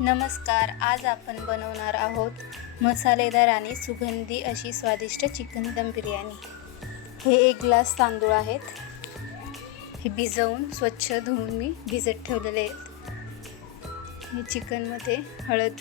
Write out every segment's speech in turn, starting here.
नमस्कार. आज आपण बनवणार आहोत मसालेदार आणि सुगंधी अशी स्वादिष्ट चिकन दम बिर्याणी. हे 1 ग्लास तांदूळ आहेत. हे भिजवून स्वच्छ धुवून मी भिजत ठेवलेले आहेत. हे चिकनमध्ये हळद,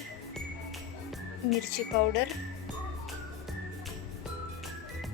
मिरची पावडर,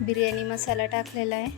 बिर्याणी मसाला टाकलेला आहे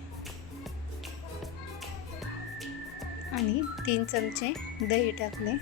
आणि 3 चमचे दही टाकले.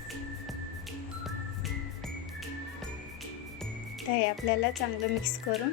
हे आपल्याला चांगलं मिक्स करून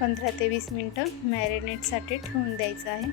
15 ते 20 मिनिटं मॅरिनेटसाठी ठेवून द्यायचं आहे.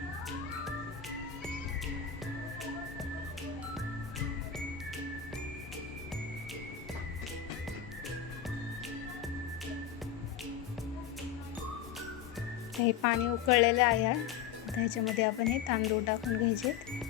हे पाणी उकळलेलं आहे. त्याच्यामध्ये आपण हे तांदूळ टाकून घ्यायचे.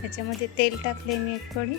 त्याच्यामध्ये तेल टाकले मी 1 पळी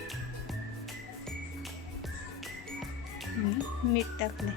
आणि मीठ टाकले.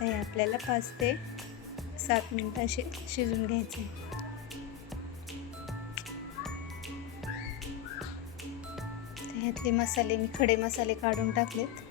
तर आपल्याला 5 ते 7 मिनिटं शिजून घ्यायचे. ह्यातले मसाले मी खडे मसाले काढून टाकलेत.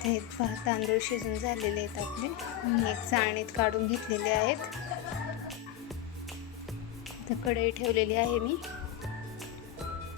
हे तांदूळ शिजून झालेले आहेत आपले. मी एक चाळणीत काढून घेतलेले आहेत. तर कढई ठेवलेली आहे मी.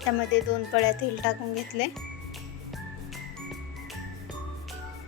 त्यामध्ये 2 पळ्या तेल टाकून घेतले.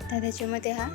तर त्याच्यामध्ये हा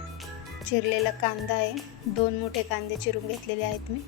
चिरलेला कांदा आहे. 2 मोठे कांदे चिरून घेतलेले आहेत मी.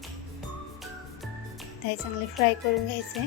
तर हे चांगले फ्राय करून घ्यायचे.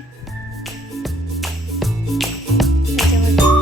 त्याच्यामध्ये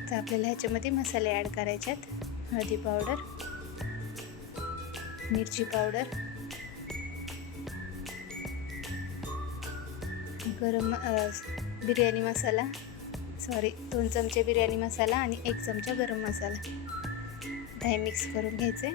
तर आपल्याला ह्याच्यामध्ये मसाले ॲड करायचे आहेत. हळदी पावडर, मिरची पावडर, बिर्याणी मसाला 2 चमचे बिर्याणी मसाला आणि 1 चमचा गरम मसाला. हे मिक्स करून घ्यायचे.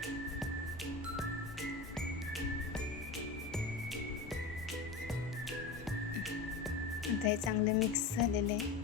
आता हे चांगले मिक्स झालेले आहे.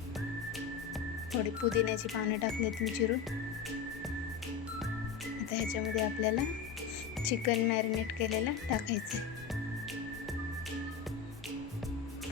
थोडी पुदिन्याची पानं टाकलेत मी चिरून. आता ह्याच्यामध्ये आपल्याला चिकन मॅरिनेट केलेलं टाकायचं आहे.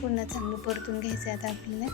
पुन्हा चांगलं परतून घ्यायचं आता आपल्याला.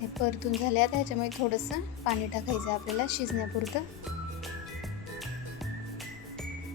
हे परतून झाले. आता ह्याच्यामध्ये थोडंसं पाणी टाकायचं आपल्याला शिजण्यापुरतं.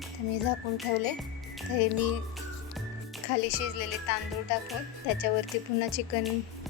तर मी झाकून ठेवले. तर हे मी खाली शिजलेले तांदूळ टाकून त्याच्यावरती पुन्हा चिकन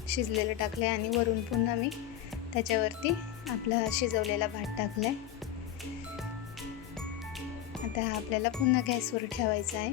शिजलेलं टाकलं आणि वरून पुन्हा मी त्याच्यावरती आपला शिजवलेला भात टाकला आहे. आता हा आपल्याला पुन्हा गॅसवर ठेवायचा आहे.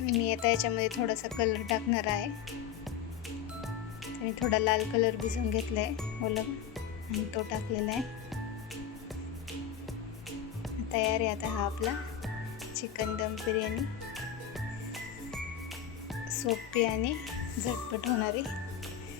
मी आता याच्यामध्ये थोडासा कलर टाकणार आहे. मी थोडा लाल कलर भिजवून घेतला आहे ओला आणि तो टाकलेला आहे. तयार आहे आता हा आपला चिकन दम बिर्याणी. सोपी आणि झटपट होणारी.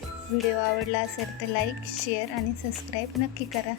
व्हिडिओ आवडला असेल तर लाईक, शेअर आणि सबस्क्राईब नक्की करा.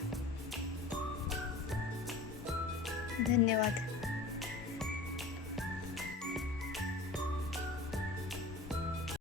धन्यवाद.